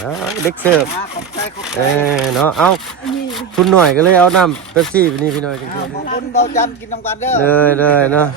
เอาเด็กเสิร์ฟขอบใจเนาะเอาทุนหน่อยก็เลยเอาน้ำเป๊ปซี่ไปนี่พี่น้อยจริงๆขอบคุณเบาจันกินน้ำกันเด้อเลยเนาะ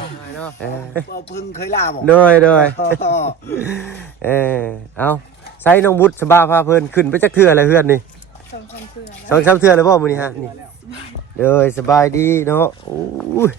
เอาพึ่งเคยล่าบอกเลยเอาใส่น้องบุตรสบาพาเพลินขึ้นไปจักเทื่ออะไรเพื่อนนี่สองสามเทื่อเลยบ่มื้อนี้ฮะนี่เลยสบายดีเนาะอู้ย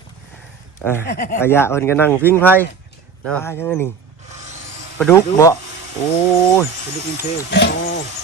ขยะเพิ่นก็นั่งพิงไผเนาะยังไงนี่ปลาดุกบ่โอ้ยปลาดุกอินเทล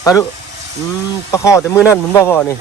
ปลาดุปลาคอแต่มื้อนั้นมันบ่พอนี่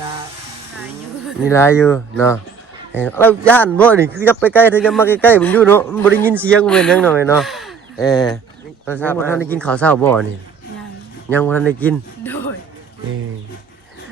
นี่ลายอยู่เนาะเราย่านบ่นี่คือจับไปใกล้ถ้าจะมาใกล้ๆมึงอยู่เนาะมันบ่ได้ยินเสียงมันเป็นจังหน่อยเนาะเราทราบว่าท่านได้กินข้าวเช้าบ่นี่ยังบ่ทันได้กินโดย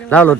แล้วรถ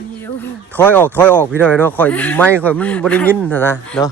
ถอยออกพี่น้อยเนาะข่อยไม่ข่อยมันบ่ได้ยินนะเนาะ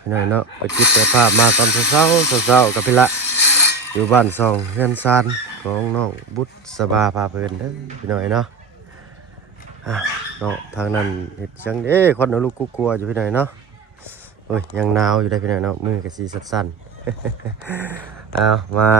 พี่น้อยเนาะไปคิดแต่ภาพมาตอนเช้ากับพี่ละอยู่บ้านซองเฮือนซานของน้องบุตรสบาพาเพลินเด้อพี่น้อยเนาะเนาะทางนั้นเฮ็ดจังเด้คนเอาลูกกลัวอยู่พี่น้อยเนาะโอ้ยยังหนาวอยู่ได้พี่น้อยเนาะมือก็สิสั่นๆเอามา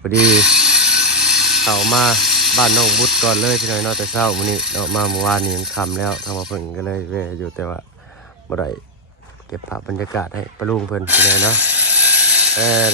พอดีเข้ามาบ้านน้องบุตรก่อนเลยพี่น้อยเนาะแต่เช้ามื้อนี้เนาะมาเมื่อวานนี้มันค่ำแล้วทางมาเพิ่นก็เลยแวะอยู่แต่ว่าบ่ได้เก็บภาพบรรยากาศให้ปะลุงเพิ่นพี่น้อยเนาะ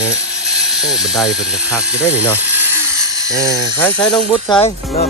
นี่โอ้บันไดเพิ่นก็คักอยู่ได้นี่เนาะใช้น้องบุตรใช้เนาะ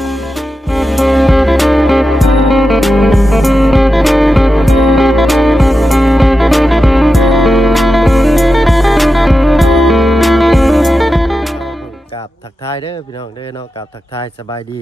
กับทักทายเด้อพี่น้องเด้อเนาะกับทักทายสบายดี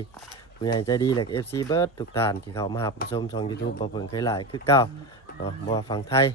ผู้ใหญ่ใจดีแหละ FC เบิร์ดทุกท่านที่เข้ามารับชมช่อง YouTube บ่เพิ่งเคยหลายคือเก่าเนาะบ่ว่าฝั่งไทย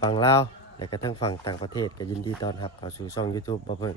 ฝั่งลาวและก็ทั้งฝั่งต่างประเทศก็ยินดีต้อนรับเข้าสู่ช่อง YouTube บ่เพิ่ง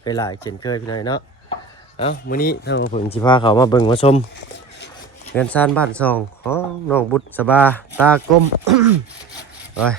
เคยหลายเช่นเคยพี่น้อยเนาะมื้อนี้ทางบ่เพิ่งสิพาเข้ามาเบิ่งมาชมเรือนซ่านบ้านซองของน้องบุตรสบาตากลม โอ้ย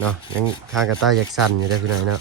เนาะยังทางกระตาอยากสั่นอยู่ได้พี่น้อยเนาะ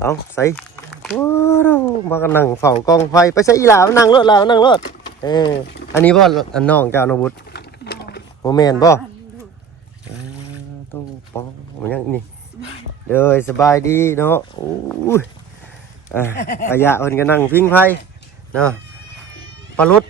เอาใส่โอ้เรามากันนั่งเฝ้ากองไฟไปใช้อีหลานั่งรถลาวนั่งรถอันนี้บ่อันน้องเจ้าน้องบุตรโมเมนต์บ่ตู้ปองมันยังนี่เด้อสบายดีเนาะอู้ยขยะเพิ่นก็นั่งพิงไผเนาะปลาลุด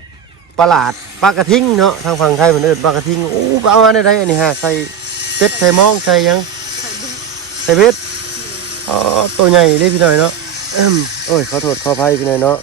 ปลาหลาดปลากระทิงเนาะทางฝั่งไทยเพิ่นเอิ้นปลากระทิงโอ้เอามาได้อันนี้ฮะใส่เป็ดใส่มองใส่ยังใส่เบ็ดตัวใหญ่เลยพี่น้อยเนาะโอ้ยขอโทษขออภัยพี่น้อยเนาะ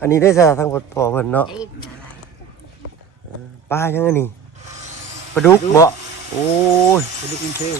อันนี้ได้ซะทางพ่อเพิ่นเนาะปลายังอันนี้ปลาดุกบ่โอ้ยปลาดุกอินเทล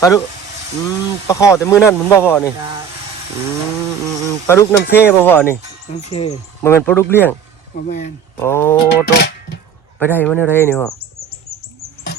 ปลาดุปลาคอแต่มื้อนั้นมันบ่พอนี่ปลาดุกน้ำเช่บ่พอนี่น้ำเชมันเป็นปลาดุกเลี้ยงบ่แม่นโอ้โตไปได้มาแนวใดนี่บ่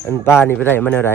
อันปลานี่ไปได้มาแนวใด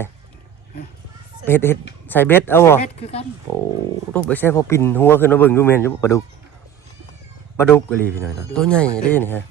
เฮ็ดใส่เบ็ดเอาบ่เบ็ดคือกันโอ้ต้องไปใส่พอปิ่นหัวขึ้นมาเบิ่งอยู่แม่นอยู่ปลาดุกอีหลีพี่น้อยเนาะตัวใหญ่เด้นี่ฮะ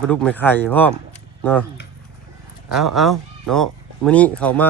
ปลาดุกไม่ไข่พร้อมเนาะเอาเนาะมื้อนี้เข้ามา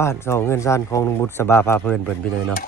บ้านสองเงินซ่านของลุงบุตรสบาพาเพลินเพิ่นพี่น้อยเนาะ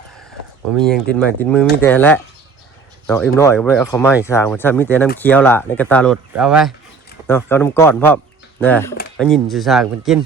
บ่มีหยังติดไม้ติดมือมีแต่แหละเนาะร้อยก็บ่ได้เอาเข้ามาให้สร้างมันซั่นมีแต่น้ำเขียวล่ะในกระตารถเอาไว้เนาะกับน้ำก้อนพร้อมเนี่ยมายินสิสร้างเพิ่นกิน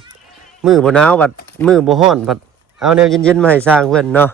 มื้อบ่หนาวบัดมื้อบ่ร้อนบัดเอาแนวเย็นๆมาให้สร้างเพิ่นเนาะ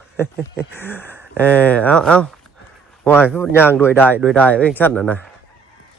เอาว่าคือย่างด้วยได้เอ้ยซั่นน่ะนะ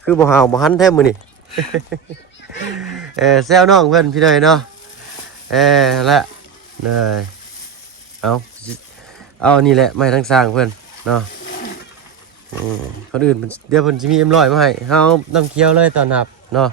คือบ่หาวบ่หันแท้มื้อนี้ แซวน้องเพิ่นพี่น้อยเนาะละเลยเอานี่แหละไม่ทั้งสร้างเพิ่นเนาะคนอื่นเดี๋ยวเพิ่นสิมีเอ็มร้อยมาให้เฮาน้ำเคี้ยวเลยตอนนับเนาะ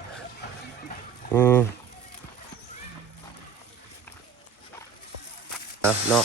เนาะ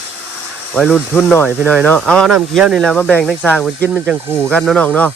ไว้รุ่นทุนหน่อยพี่น้อยเนาะเอาน้ำเคี้ยวนี่แหละมาแบ่งทั้งสร้างเพิ่นกินมันจังคู่กันเนาะน้องเนาะ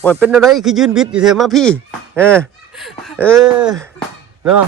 โอ้ยเป็นอะไรคือยืนบิดอยู่เถอะมาพี่เนาะ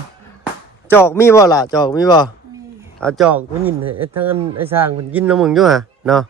จอกมีบ่ล่ะจอกมีบ่เอาจอกมันยินทั้งไอ้สร้างมันยินน้ำมึงอยู่ฮะเนาะ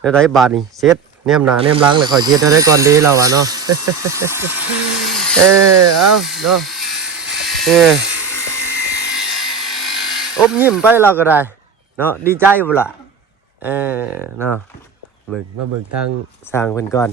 แล้วได้บาทนี่เซ็ตเนียมหนาเนียมล้างเลยคอยเช็ดได้ก่อนดีเราอ่ะเนาะเอาเนาะอบยิ้มไปเราก็ได้เนาะดีใจบ่ล่ะเนาะมาเบิ่งทางสร้างเพิ่นก่อน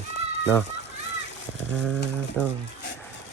เนาะ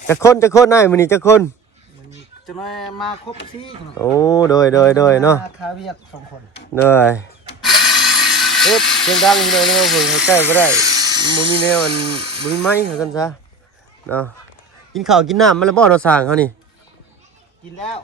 จะคนได้มื้อนี้จะคนจะมาครบ4โอ้โดยเนาะคาเวียก2คนโดย เฮ็ดเสียงดังพี่น้องเนาะเพิ่นเขาใกล้บ่ได้บ่มีแนวอันบ่มีไม้เหมือนกันซะเนาะกินข้าวกินน้ำมาแล้วบ่เนาะสร้างเขานี่ กินแล้ว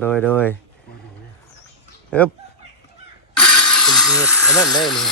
โดยเอ๊บเป็นเฮ็ดอันนั้นได้นี่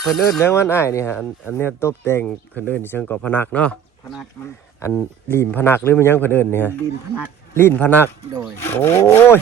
เพิ่นเอิ้นแรงวันอ้ายนี่ฮะอันเนี้ยตบแต่งเพิ่นเอิ้นเชิงกอบพนักเนาะ พนักมัน อันลีนพนักหรือมันยังเพิ่นเอิ้นนี่ฮะ ดินพนัก ลีนพนัก โดย โอ้ย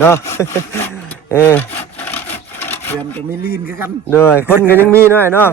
เนาะ เพื่อนก็ไม่ลีนคือกัน โดยคนก็ยังมีหน่อยเนาะ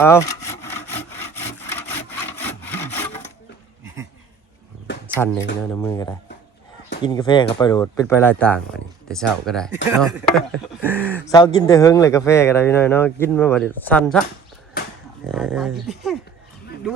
เอาสั่นเลยพี่น้องน้ำมือก็ได้กินกาแฟเข้าไปโดดเป็นไปลายต่างวันนี้แต่เช้าก็ได้เนาะ เช้ากินแต่เฮิงเลยกาแฟก็ได้พี่น้อยเนาะกินมาบัดนี้สั่นซะ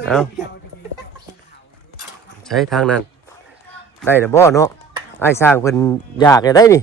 เอาใช้ทางนั้นได้แต่บ่เนาะไอ้สร้างเพิ่นอยากจะได้นี่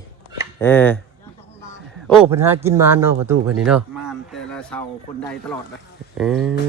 โอ้เพิ่นหากินมานเนาะประตูเพิ่นนี่เนาะ มานแต่ละเช้าคนใดตลอดเลย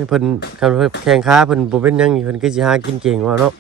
เพิ่นคำแข่งค้าเพิ่นบ่เป็นหยังนี่เพิ่นคือสิหากินเก่งว่าเนาะ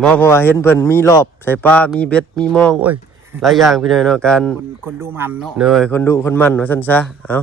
หมอเพราะว่าเห็นเพิ่นมีรอบใส่ปลามีเบ็ดมีมองโอ้ยหลายอย่างพี่น้อยเนาะการ คนดูมันเนาะ เนยคนดุคนมันว่าซั่นซะเอ้า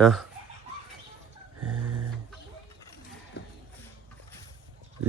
เนาะ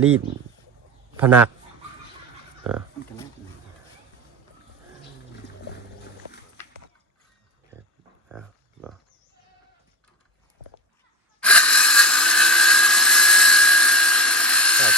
ลีดพนัก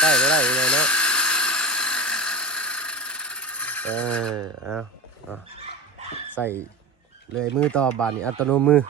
ใกล้ก็ได้เลยเนาะเอาใส่เลยมือต่อบานนี่อัตโนมือ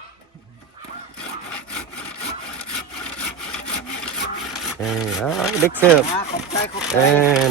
เอาเด็กเสิร์ฟ ขอบใจ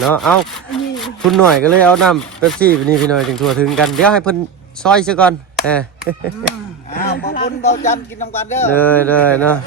เนาะเอาทุนหน่อยก็เลยเอาน้ำเป๊ปซี่ไปนี่พี่หน่อยถึงทั่วถึงกันเดี๋ยวให้เพิ่นซอยซะก่อนขอบคุณเบาจันกินน้ำกันเด้อเลยเนาะ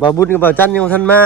บ่าวบุญกับบ่าวจันยังทันมา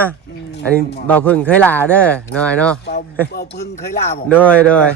อันนี้บ่าวพึ่งเคยลาเด้อหน่อยเนาะเบาพึ่งเคยลาบอกเลย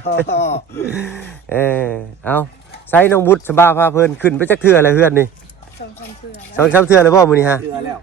เอาใส่น้องบุตรสบาพาเพิ่นขึ้นไปจักเทื่ออะไรเพื่อนนี่2-3 เทื่อเลยบ่มื้อนี้ฮะเทื่อแล้ว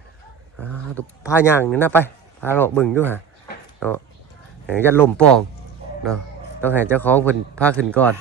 ตุพาย่างนี่นะไปพาเราเบิ่งอยู่ฮะเนาะยันลมป่องเนาะต้องให้เจ้าของเพิ่นพาขึ้นก่อน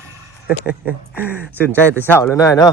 สนใจแต่เช้าแล้วหน่อยเนาะ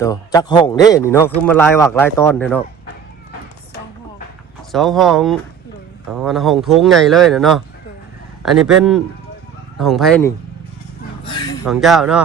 ตัวจักห้องเด้นี่เนาะคือมาลายวักลายตอนเนาะ2 ห้องห้องโถงใหญ่เลยเนาะอันนี้เป็นห้องไผ่นี่ห้องเจ้าเนาะ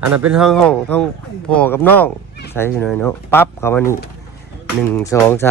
อันนั้นเป็นห้องพ่อกับน้องใส่หน่อยเนาะปั๊บเข้ามานี่1 2 3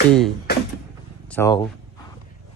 4 2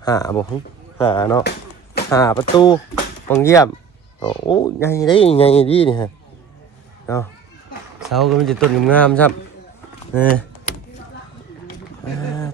5บ่5เนาะ5ประตูห้องเยี่ยมโอ้ใหญ่ได้ใหญ่ดีนี่ฮะเนาะเสาก็มันจะต้นงามๆครับ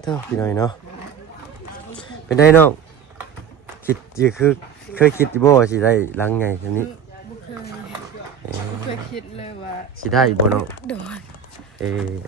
เท่าพี่หน่อยเนาะเป็นได้น้องคิดคือเคยคิดบ่สิได้หลังไงทีนี้บ่เคยคิดเลยว่าสิได้บ่น้องโดน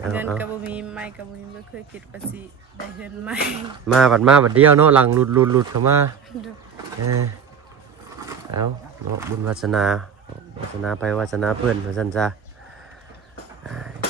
เอาเงินก็บ่มีไม้ก็บ่มีบ่เคยคิดว่าสิได้เงินใหม่มาบัดเดียวเนาะหลังหลุดเข้ามาเอาเนาะบุญวาสนาไปวาสนาเพิ่นว่าซั่นซะ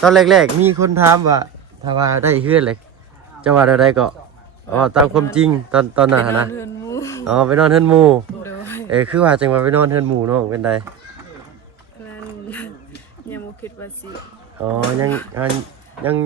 ตอนแรกๆมีคนถามว่าถ้าว่าได้เฮือนเลยจะว่าได้ก็ตามความจริงตอนนั้นนะไปนอนเฮือนหมู่คือว่าจังว่าไปนอนเฮือนหมู่เนาะเป็นไดนั่นยังบ่คิดว่าสิ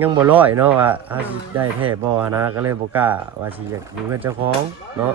ยังบ่ร้อยเนาะว่าสิได้แท้บ่นะก็เลยบ่กล้าว่าสิอยากอยู่กับเจ้าของเนาะ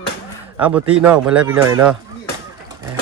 เอาบ่ติน้องเพิ่นแล้วพี่น้อยเนาะ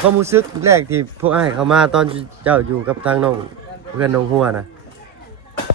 ความรู้สึกแรกที่พวกอ้ายเข้ามาตอนเจ้าอยู่กับทางน้องเพื่อนน้องหัวนะ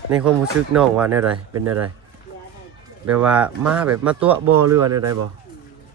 ในความรู้สึกน้องว่าแนวใดเป็นแนวใดแบบว่ามาแบบมาตัวบ่หรือว่าแนวใดบ่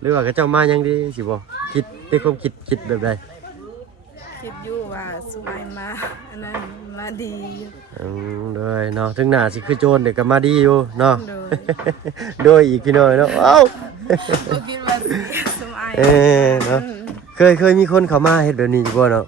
หรือว่าเขาเจ้ามายังดีสิบ่คิดในความคิดแบบใดคิดอยู่ว่าสมัยมาอันนั้นมาดีเลยเนาะถึงหน้าสิคือโจรเด็กก็มาดีอยู่เนาะโดยอีกพี่น้อยเนาะเอ้าบ่คิดว่าสิสมัยเนาะเคยมีคนเข้ามาเฮ็ดแบบนี้อยู่บ่เนาะ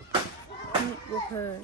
บ่เคย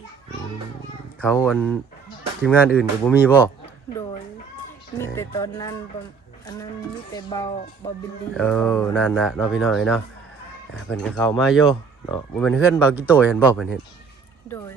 เขาทีมงานอื่นก็บ่มีบ่โดยมีแต่ตอนนั้นอันนั้นมีแต่เบาบิลลี่นั่นน่ะเนาะพี่น้อยเนาะเพิ่นก็เข้ามาอยู่เนาะบ่แม่นเฮือนเบากิโต้เห็นบ่เพิ่นเฮ็ดโดย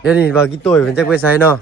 เดี๋ยวนี้เบากิโต้เพิ่นจักไปไสเนาะ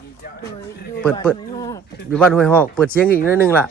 โดยเปิดอยู่บ้านห้วยฮอกเปิดเสียงอีกนิดนึงล่ะ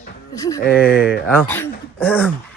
เอา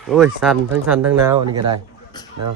โอ้ยสั่นทั้งหนาวอันนี้ก็ได้เนาะ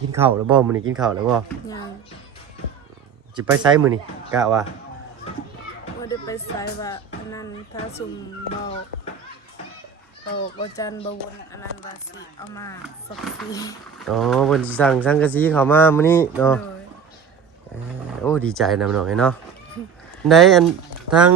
กินข้าวแล้วบ่มื้อนี้กินข้าวแล้วบ่ ยัง สิไปไสมื้อนี้กะว่า บ่ได้ไปไสว่าอันนั้นถ้าสุ่มเบาบ่จันบ่วนอันนั้นว่าสิเอามาสักที อ๋อเพิ่นสิสั่งสังกะสีเข้ามามื้อนี้ โด เนาะ ย โอ้ดีใจนำหน่อยเนาะได้อันทาง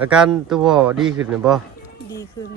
อาการตัวพ่อดีขึ้นหรือบ่ ดีขึ้น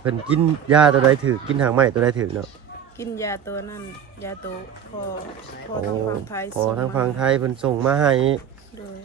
เพิ่นกินยาตัวใดถูกกินทางไม้ตัวใดถูกเนาะ กินยาตัวนั้นยาตัวพอ โอ้ ทางฝั่งไทย พอทางฝั่งไทยเพิ่นส่งมาให้ โดย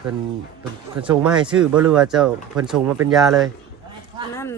เพิ่นส่งมาให้ซื้อบ่หรือว่าเจ้าเพิ่นส่งมาเป็นยาเลย อันนั้น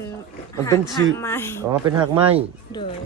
มันเป็นชื่อ หักไม้ อ๋อเป็นหักไม้ โดย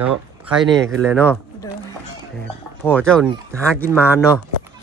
เนาะใครแน่ขึ้นเลยเนาะ โดย พ่อเจ้าหากินมานเนาะ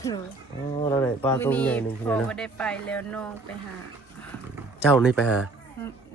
โดย อ๋อเราได้ปลาตัวใหญ่หนึงขึ้น พ เล อย เนาะ บ่ได้ไปแล้วน้องไปหา เจ้านี่ไปหา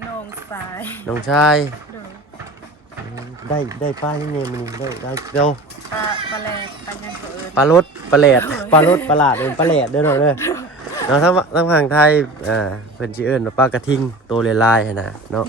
น้องสาย น้องชาย โดย ได้ปลาที่นี่มันได้เดี๋ยว ปลาแลกปลายังก็เอิญ ปลารสปลาแหลดปลารสปลาหลาดเป็นปลาแหลดเด้อเนาะเด้อเนาะทั้งฝั่งไทยเพิ่นสิเอิ้นว่าปลากระทิงโตลายๆหั่นน่ะเนาะ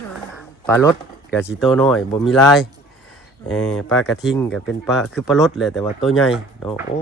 ปลารสก็สิโตน้อยบ่มีลายปลากระทิงก็เป็นปลาคือปลารสแหละแต่ว่าตัวใหญ่เนาะโอ้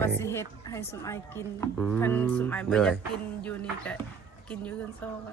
ปลาสิเฮ็ดให้สมไอกิน อืม คันสมไอบ่ เลย อยากกินอยู่นี่ก็กินอยู่กันโซ่ไว้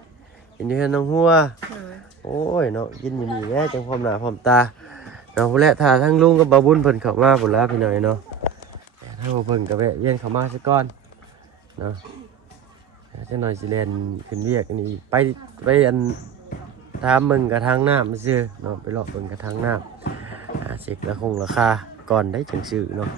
กินอยู่เฮือนน้องหัว เลย โอ้ยเนาะกินอยู่นี่แหละจังพร้อมหน้าพร้อมตาเนาะผู้แลถ้าทั้งลุงกับบ่าวบุญเพิ่นเข้ามาพุ่นละพี่น้อยเนาะถ้าบ่เพิ่นก็แวะเวียนเข้ามาซะก่อนเนาะจังหน่อยสิแล่นขึ้นเวียกอันนี้ไปอันถามมึงกระทางน้ำซื่อเนาะไปเลาะเบิ่งกระทางน้ำเช็คราคาก่อนได้จังซื้อเนาะ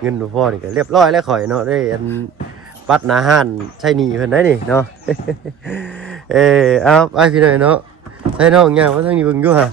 เงินหลวงพ่อนี่ก็เรียบร้อยแล้วข่อยเนาะได้อันปัดหน้าห้านใช่หนี่เพิ่นได้นี่เนาะ เอาไปพี่หน่อยเนาะใช่น้องย่างว่าทางนี้เบิ่งอยู่ฮะ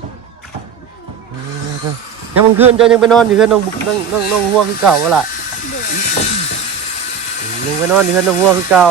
ยังมันคืนเจ้ายังไปนอนอยู่เฮือนน้องบุกน้องหัวคือเก่าวะล่ะยังไปนอนอยู่เฮือนน้องหัวคือเก่า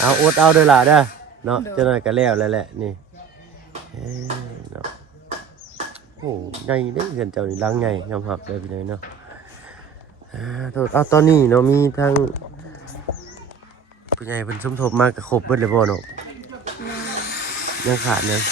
เอาอดเอาเด้อล่ะเด้อเนาะเจ้าหน่อยก็แล้วแหละนี่เนาะโอ้ใหญ่เด้เฮือนเจ้านี่หลังใหญ่ยอมรับเลยพี่หน่อยเนาะเอาตอนนี้เนาะมีทางผู้ใหญ่เพิ่นสมทบมาก็ครบเบิดเลยบ่เนาะยังขาดยัง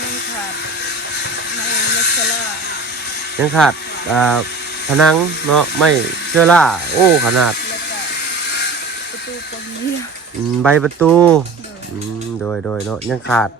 มันขาดไม่เชล่า ยังขาดผนังเนาะไม่เชื้อราโอ้ขนาด แล้วก็ประตูปมเยี่ยม ใบประตูโดยเนาะยังขาด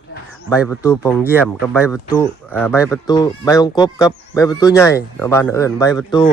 ใบประตูปองเยี่ยมกับใบประตูใบวงกบกับใบประตูใหญ่เนาะบ้านเอิ้นใบประตู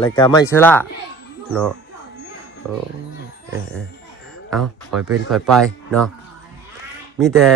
แล้วก็ไม่เชื้อราเนาะโอ้เอาค่อยเป็นค่อยไปเนาะมีแต่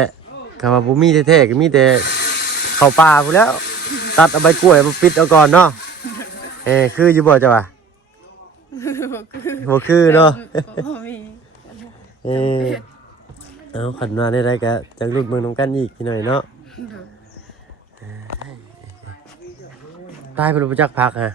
คำว่าบ่มีแท้ๆก็มีแต่เข้าป่าพู้นแล้วตัดเอาใบกล้วยมาปิดเอาก่อนเนาะคืออยู่บ่จ้ะวะบ่คือเนาะ บ่มี เอาขันมาได้ก็จังรุ่นเมืองน้องกันอีกทีหน่อยเนาะใต้เป็นประจักษ์พักฮะ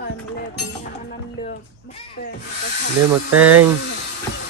ตอนแรกนี่อันนั้นเรือมักแปลงก็ท เรื่องหมักแตง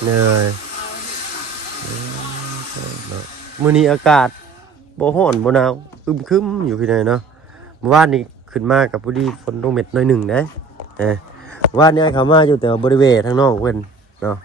เหนื่อยมื้อนี้อากาศบ่ร้อนบ่หนาวอึมครึมอยู่พี่หน่อยเนาะเมื่อวานนี้ขึ้นมากับพอดีฝนลงเม็ดหน่อยหนึ่งเด้เมื่อวานนี้เขามาอยู่แต่ว่าบริเวณทางนอกเพิ่นเนาะ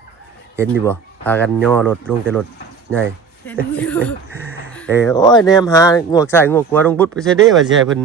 เห็นดิบ่พากันย่อรถลงแต่รถใหญ่ ำเห็นอยู่ โอ้ยแนมหางวกใส่งวกขวาลงบุดไปใช่เด้ว่าสิให้เพิ่น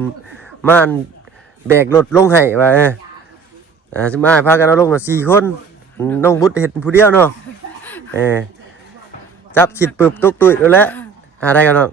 ม่านแบกรถลงให้ว่าสิมาให้พากันเอาลงน่ะ4คนน้องบุดเฮ็ดผู้เดียวเนาะจับฉิดปึบตุกตุ้ยแล้วแหละหาได้กันเนาะ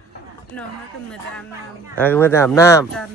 น้องก็เหมือนจะอาบน้ หาก็มาแต่อาบน้ำ ำจัน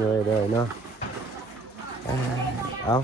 เลย เลยเนาะเอา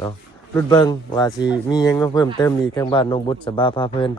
เนาะรุ่นเบิ่งว่าสิมีหยังมาเพิ่มเติมอีกทางบ้านน้องบุดสบาพาเพิ่น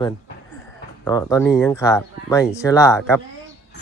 เนาะตอนนี้ยังขาดไม้เชื้อรากับ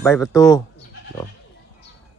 ใบประตูเนาะ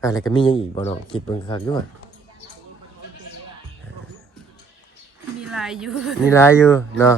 อะไรก็มีหยังอีกบ่เนาะคิดเบิ่งคักอยู่ มีลายอยู่ มีหลายอยู่เนาะ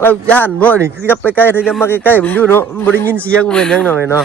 เราย่านบ่นี่คือจะไปใกล้ถ้าจะมาใกล้ๆมึงอยู่เนาะมันบ่ได้ยินเสียงมันเป็นหยังหน่อยเนาะ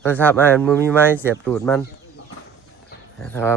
โทรศัพท์มันบ่มีไม้เสียบตูดมันถ้าว่า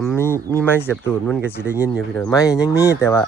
มีไม้เสียบตูดมันก็สิได้ยินอยู่พี่น้อยไม้ยังมีแต่ว่า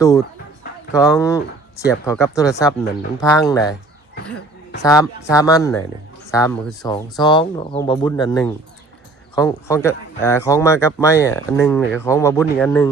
ตูดของเสียบเข้ากับโทรศัพท์นั่นมันพังได้3อันได้นี่3ก็คือ2เนาะของบ่บุญอันหนึงของจะของมากับไม้อันหนึงแล้วก็ของบ่บุญอีกอันหนึง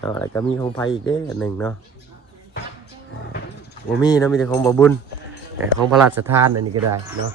เนาะแล้วก็มีของไผอีกเด้ออันหนึงเนาะ บ่มีเนาะมีแต่ของบ่บุญของพระราชทานอันนี้ก็ได้เนาะ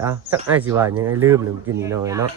เอาจักไอ้สิว่ายังไอ้ลืมหรือกินอีกหน่อยเนาะ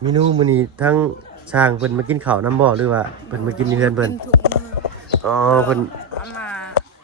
เมนูมื้อนี้ทั้งช่างเพิ่นมากินข้าวน้ำบ่หรือว่าเพิ่นมากินอยู่เฮือนเพิ่น ทุกมื้อ อ๋อเพิ่น เอามา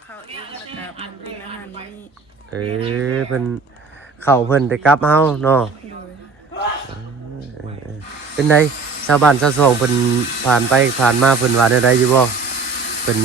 เข้าเองแล้วก็มันเป็นอาหารนี้ เพิ่นเข้าเพิ่นแต่กลับเฮาเนาะ โดย เป็นไดชาวบ้านชาวช่องเพิ่นผ่านไปผ่านมาเพิ่นว่าได้อยู่บ่เพิ่น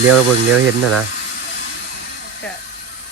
เลี้ยวเบิ่งเลี้ยวเห็นน่ะนะ ก็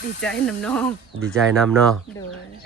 ดีใจน้ำน้อง ดีใจนำเนาะ โด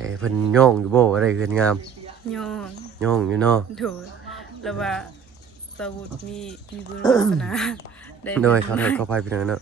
ย เพิ่นย่องอยู่บ่อะไรเพิ่นงาม ย่อง ย่องอยู่เนาะ โดยแล้วว่าสวุฒิมีบุญวาสนาได้ โดยเขาเถิดเข้าไปพี่น้องเนาะ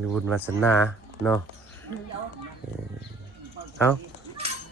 มีบุญวาสนาเนาะเอา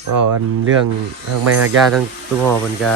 ก็อันเรื่องทางไม้หักยาทางตุ้งหอเพิ่นก็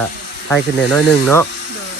ให้ขึ้นแน่น้อยหนึงเนาะ โดย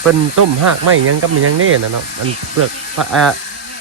เพิ่นต้มหากไม้หยังกับมันหยังแน่น่ะเนาะอันเปลือก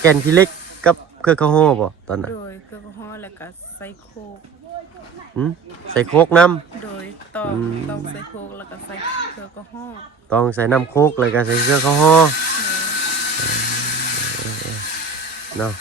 แก่นขี้เหล็กกับเครือข้าวโฮบ่ตอนน่ะ โดยเครื่องห่อแล้วก็ใส่โคก ใส่โคกน้ำ โดยต้องใส่โคกแล้วก็ใส่เครื่องห่อ ต้องใส่น้ำโคกเลยก็ใส่เครือข้าวโฮเนาะ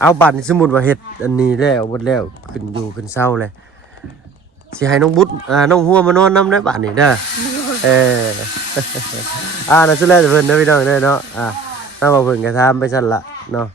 เอาบัตรสมมุติว่าเฮ็ดอันนี้แล้วหมดแล้วขึ้นอยู่ขึ้นเศร้าเลยสิให้น้องบุตรน้องหัวมานอนนำได้บัดนี้เด้อน่ะสุดแล้วแต่เพิ่นเด้อพี่น้องเด้อเนาะถ้าว่าเพิ่นก็ถามไปซั่นล่ะเนาะ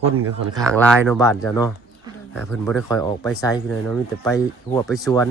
คนก็ค่อนข้างหลายเนาะบ้านเจ้าเนาะเพิ่นบ่ได้ค่อยออกไปไสพี่น้องเนาะมีแต่ไปหัวไปสวน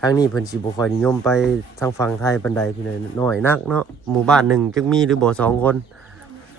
ทางนี้เพิ่นสิบ่ค่อยนิยมไปทางฝั่งไทยปานใดพี่น้องน้อยนักเนาะหมู่บ้านหนึงจักมีหรือบ่2 คน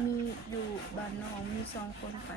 มีอยู่บ้านน้องมี2 คนไป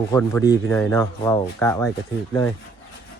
2 คนพอดีพี่น้อยเนาะเว้ากะไว้กะถึกเลย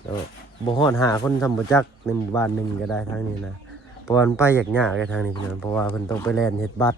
เนาะบ่ฮอด5 คนทำบ่จักในหมู่บ้านหนึงก็ได้ทางนี้นะเพราะว่ามันไปยากๆกันทางนี้พี่น้องเพราะว่าเพิ่นต้องไปแล่นเฮ็ดบัตร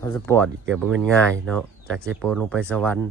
พาสปอร์ตอีกก็บ่แม่นง่ายเนาะจากเซโปนลงไปสวรรค์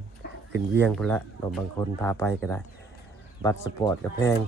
ขึ้นเวียงพุ่นละเนาะบางคนพาไปก็ได้บัตรสปอร์ตก็แพง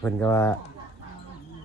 เพิ่นก็ว่า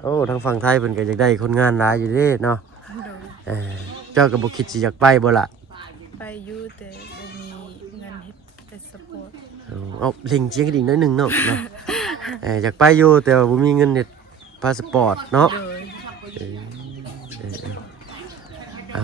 โอ้ทางฝั่งไทยเพิ่นก็อยากได้คนงานหลายอยู่เด้เนาะ โดย เจ้าก็บ่คิดสิอยากไปบ่ล่ะ ไปอยู่แต่บ่มีเงินเฮ็ดแต่สปอร์ต เอาเล็งเชียงกระดิ่งน้อยหนึ่งเนาะอยากไปอยู่แต่ว่าบ่มีเงินเน็ตพาสปอร์ตเนาะ โดย เอ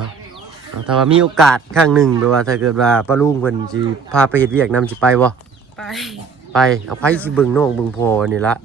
าถ้าว่ามีโอกาสครั้งหนึ่งแบบว่าถ้าเกิดว่าป้าลุงเพิ่นสิพาไปเฮ็ดเวียกนำสิไปบ่ ไป ไปเอาไผสิเบิ่งน้องเบิ่งพ่อนี่ละ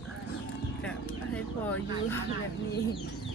ก็ให้พออยู่แบบนี้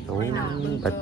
โอ้ ให้น้องเบิ่ง ปั ก่ ด อน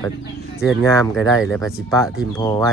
ปัดเจียนงามก็ได้เลยปัดสิปะทิมพ่อไว้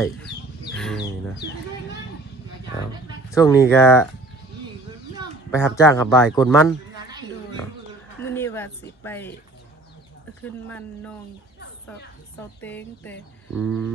นี่เนาะเอาช่วงนี้ก็ไปรับจ้างขับบ่ายกดมัน โดยมื้อนี้ว่าสิไปขึ้นมันน้องเสาเต็งแต่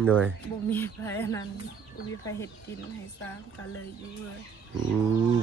โดย บ่มีไผอันนั้นบ่มีไผเฮ็ดกินให้สร้างก็เลยอยู่เลย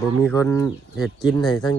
บ่มีคนเฮ็ดกินให้ทั้ง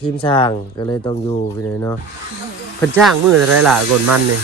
ทีมช่างก็เลยต้องอยู่ไปหน่อยเนาะเพิ่นจ้างมื้อเท่าไหร่ล่ะกดมันนี่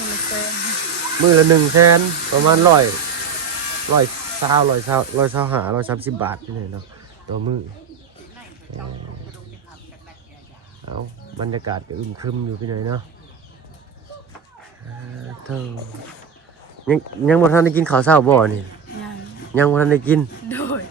มันเลยแซง มื้อละ100,000ประมาณ130 บาทนี่เนาะต่อมื้อเอาบรรยากาศก็อึมครึมอยู่ไปหน่อยเนาะเท่ายังบ่ทันได้กินข้าวเช้าบ่นี่ ยัง ยังบ่ทันได้กิน โดย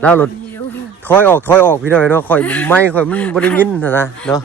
แล้วรถ หิว ถอยออกพี่หน่อยเนาะข่อยไม่ข่อยมันบ่ได้ยินนะเนาะ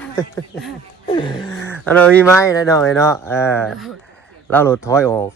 อันนั้นมีไม้ได้หน่อยเนาะแล้วรถถอยออก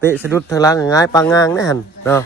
เตะสะดุดทางหลังง่ายปางงางแน่หั่นเนาะ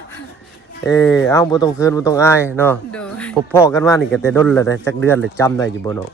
เอาบ่ต้องคืนบ่ต้องอายเนาะ โดย พบพ่อกันมานี่ก็แต่ดนแล้วนะจักเดือนเลยจำได้อยู่บ่เนาะ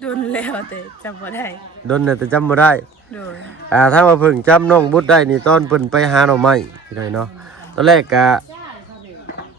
โดนแล้วแต่จำบ่ได้ ดนน่ะแต่จำบ่ได้ โดย ถ้าว่าเพิ่งจำน้องบุตรได้นี่ตอนเพิ่นไปหาหน่อไม้พี่หน่อยเนาะตอนแรกก็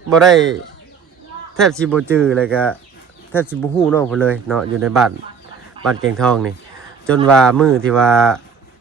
บ่ได้แทบสิบ่จื้อเลยก็แทบสิบ่ฮู้น้องเพิ่นเลยเนาะอยู่ในบ้านแกงทองนี่ จนว่ามื้อที่ว่า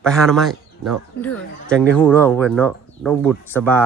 ไปหาหน่อไม้เนาะ โดย จังได้ฮู้น้องเพิ่นเนาะน้องบุตรสบา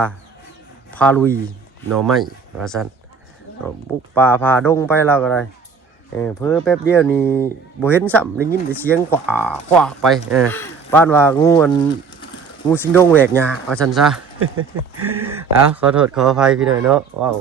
พาลุยหน่อไม้ว่าซั่นบุกป่าพาดงไปแล้วก็ได้เพิ่แป๊บเดียวนี่บ่เห็นซ้ำได้ยินแต่เสียงขวากไปบ้านว่างูสิงดงแหวกหญ้าว่าซั่นซะ ขอโทษขออภัยพี่หน่อยเนาะว้าว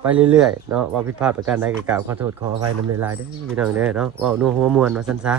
ไปเรื่อยๆเนาะว่าผิดพลาดประการใดก็กราบขอโทษขออภัยนำหลายๆเด้อพี่น้องเด้อเนาะว้าวนัวหัวม่วนว่าซั่นซะ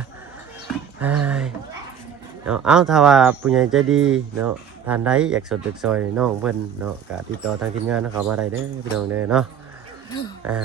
เนาะถ้าว่าผู้ใหญ่ใจดีเนาะท่านใดอยากสดอยากซอยน้องเพิ่นเนาะก็ติดต่อทางทีมงานเขามาได้เด้อพี่น้องเด้อเนาะ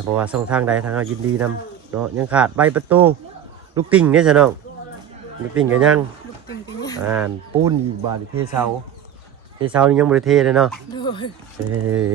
บอกว่าส่งทางใดทางเรายินดีนำเนาะยังขาดใบประตูลูกติ่งเนี่ยจ้ะน้องลูกติ่งกันยัง ลูกติงกันยัง ปูนอีกบาทเทเสานี่ยังบริเทเลยเนาะ โดย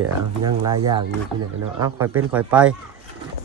เอายังหลายอย่างอยู่ที่ไหนเนาะเอาค่อยเป็นค่อยไป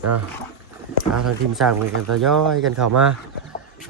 เนาะเอาทางทีมสร้างกันทยอยกันเข้ามา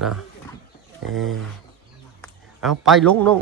เนาะเอาไปลงน้อง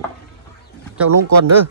เจ้าลงก่อนเด้อ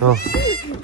เนาะ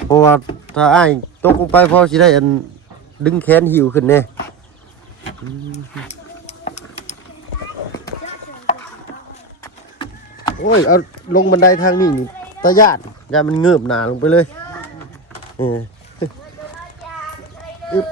เพราะว่าถ้าอ้ายตกลงไปพอสิได้อันดึงแขนหิวขึ้นเนี่ยโอ้ยเอาลงบันไดทางนี้นี่ตาญาติยามันเงือบหนาลงไปเลยอึ๊บ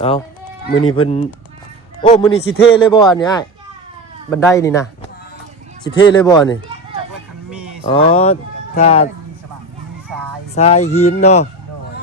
เอามือนี้เพิ่นโอ้มือนี้สิเทเลยบ่อันนี้อ้ายบันไดนี่นะสิเทเลยบ่นี่ จากว่าทันมี อ๋อถ้า มีสว่างมีทราย ทรายหินเนาะ โดย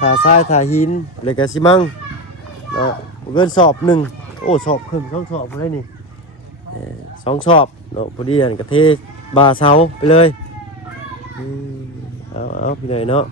ถ้าทรายถ้าหินเลยก็สิมั่งเนาะเกินสอบหนึ่งโอ้สอบครึ่ง2สอบบ่ได้นี่2สอบเนาะพอดีอันก็เทบาเสาไปเลยเอาพี่หน่อยเนาะ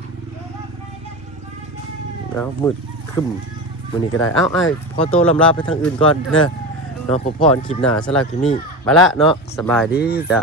เอามืดครึ้มมื้อนี้ก็ได้อ้ายพอโตลำลาไปทางอื่นก่อนเนาะพบพรคลิปหน้าสำหรับคลิปนี้ไปละเนาะสบายดีจ้ะ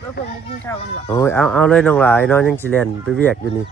แล้วผมกินข้าวกันหรอ โอ้ยเอาเลยน้องหลายเนาะยังสิเล่นไปเวียกอยู่นี่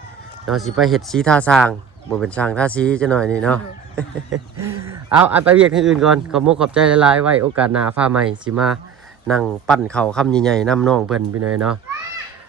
เนาะสิไปเฮ็ดสีท่าสร้างบ่เป็นสร้างท่าสีจะหน่อยนี่เนาะ เอาไปเวียกทางอื่นก่อนขอบมุกขอบใจหลายๆไว้โอกาสหน้าฟ้าใหม่สิมานั่งปั้นเข่าคำใหญ่ๆนำน้องเพิ่นพี่หน่อยเนาะ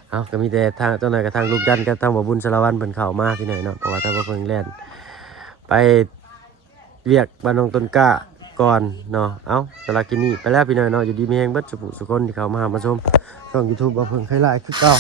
เอาก็มีแต่ทางเจ้าหน่อยกับทางลูกจันทร์กับทางบ่บุญสารวัตรเพิ่นเข้ามาพี่หน่อยเนาะเพราะว่าทางบ่เพิ่งแล่นไปเวียกบ้านน้องต้นกล้าก่อนเนาะเอาสำหรับคลิปนี้ไปแล้วพี่หน่อยเนาะอยู่ดีมีแฮงเบิดสุขสุขคนที่เข้ามาหามาชมช่อง YouTube บ่เพิ่งเคยหลายคือเก่า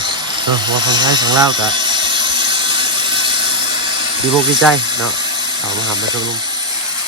เนาะว่าฟังไทยฟังลาวก็ดีอกดีใจเนาะเข้ามาหามาชม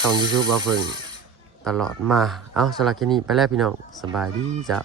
ช่อง YouTube บ่เพิ่งตลอดมาเอาสำหรับคลิปนี้ไปแล้วพี่น้องสบายดีจ้ะ